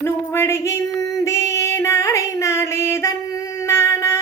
నువ్వడిగింది ఏనాడైనా లేదన్నానా,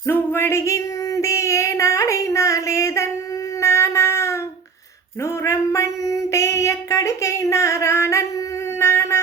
నువ్వడిగింది ఏనాడైనా లేదన్నానా, నువ్వు రమ్మంటే ఎక్కడికైనా రానన్నానా,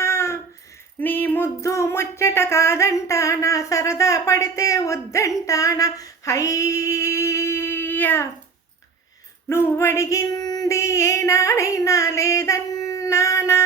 నీ ముద్దు ముచ్చట కాదంటానా, సరదా పడితే వద్దంటానా, హయ్యా నువ్వడిగింది ఏనాడైనా లేదన్నానా,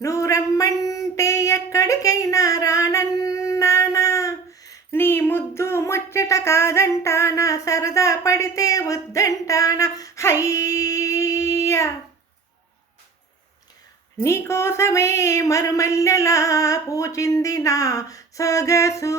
నువ్వు రమ్మంటే ఎక్కడికైనా రానన్నానా, నీ ముద్దు ముచ్చట కాదంటానా, సరదా పడితే వద్దంటానా, హయ్యా నీకోసమే మరుమల్లెలా పూచింది నా సొగసు,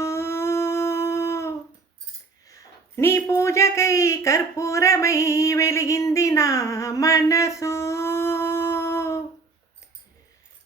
నీ పూజకై కర్పూరమై వెలిగింది నా మనసు,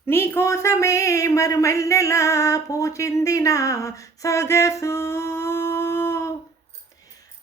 నీకోసమే మరుమల్లెలా పూచింది నా సొగసు,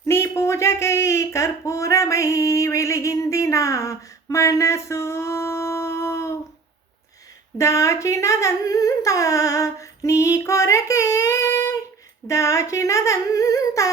నీ పూజకై కర్పూరమై వెలిగింది నా మనసు, దాచినదంతా నీ కొరకే, దాచినదంతా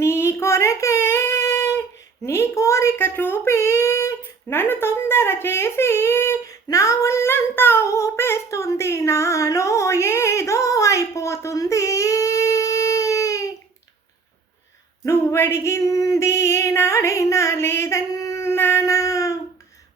నీ కొరకే, నీ కోరిక చూపి నన్ను తొందర చేసి నా ఒళ్ళంతా ఊపేస్తుంది, నాలో ఏదో అయిపోతుంది, నువ్వడిగింది ఏనాడైనా లేదన్నానా,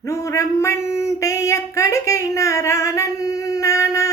నువ్వు రమ్మంటే ఎక్కడికైనా రానన్నానా,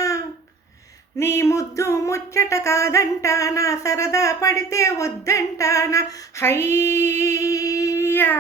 నీ ముద్దు ముచ్చట కాదంటానా, సరదా పడితే వద్దంటానా, హయ్యా